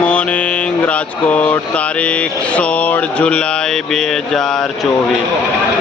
मॉर्निंग राजकोट तारीख 16 जुलाई 2024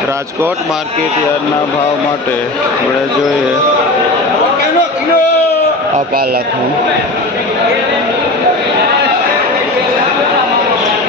राजकोट मार्केट यार्डना भाव माटे આપણે જોઈએ આ પાલકનું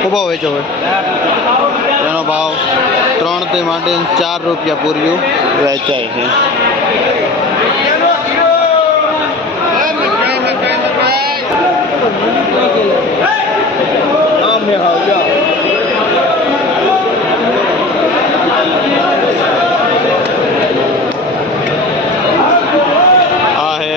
શું ભાવ વેચો હોય એનો ભાવ 3 થી માંડીને 4 રૂપિયા પૂર્યું વેચાય છે।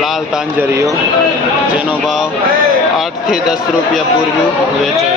लाल तांजरियो जेनो भाव 8 થી 10 रुपया पूर्यु वेचे।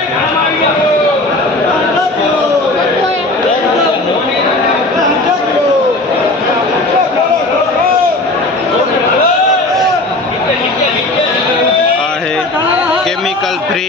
केमिकल फ्री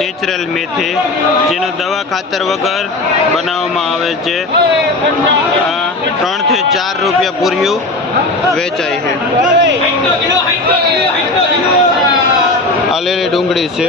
नेचरल मेथी जेनो दवा खातर वगर बनाववामां आवे छे। 3 થી 4 रुपया पूर्यु वेचाय है। आलेली डूंगળી છે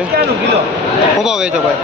શું ભાવ વેચો ભાઈ?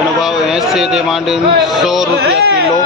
એનો ભાવ 80 થી માંડીને 100 રૂપિયા કિલો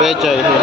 વેચાય છે।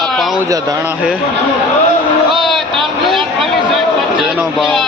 આ પાઉજા ધાણા છે જેનો ભાવ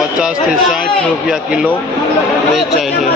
50 થી 60 रुपया किलो वेचाय है।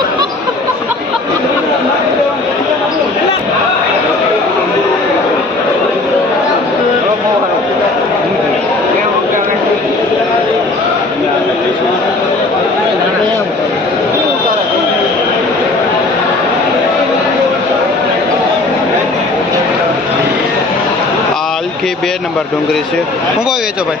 हल्की 2 नंबर डूंगरी से શું ભાવ વેચો ભાઈ?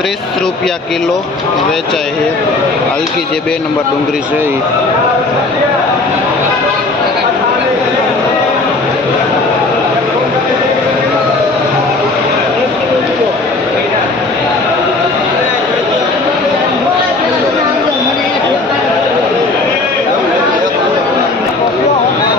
30 रुपया किलो वेचाय है। हल्की जे 2 नंबर डूंगरी से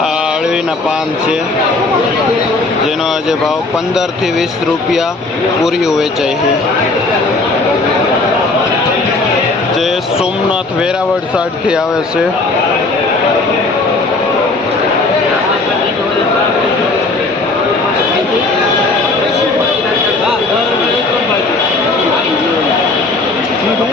अळवीना पान है जेनो आज भाव 15 થી 20 रुपया पूर्यु वेचाय है। जे सोमनाथ वेरावळ साइड थी आवे छे।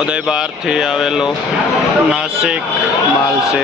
उदय बार थी आवेलो नासिक माल से।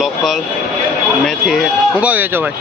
लोकल मेथी है શું ભાવ વેચો ભાઈ?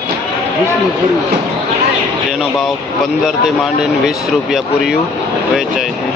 જેનો ભાવ 15 થી માંડીને 20 રૂપિયા પૂર્યું વેચાય છે।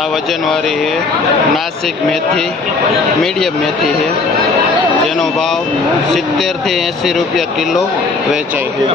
આ વજનવાળી है नासिक मेथी मीडियम मेथी है જેનો ભાવ 70 થી 80 રૂપિયા કિલો વેચાય છે।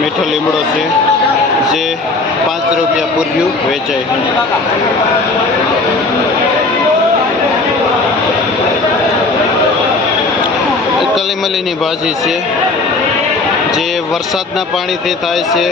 मीठो લીમડો છે જે 5 રૂપિયા પૂર્યું વેચાય। કલીમલીની ભાજી છે જે વરસાદના પાણીથી થાય છે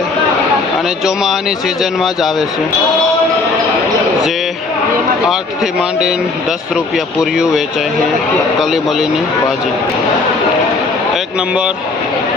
અને ચોમાસાની સિઝનમાં જ આવે છે જે 8 થી માંડીને 10 રૂપિયા પૂર્યું વેચાય છે। કલીમલીની ભાજી। 1 नंबर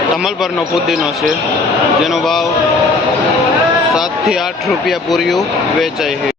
कमलपरનો પુદીનો છે જેનો ભાવ થી 8 રૂપિયા પૂરીઓ વેચાય છે।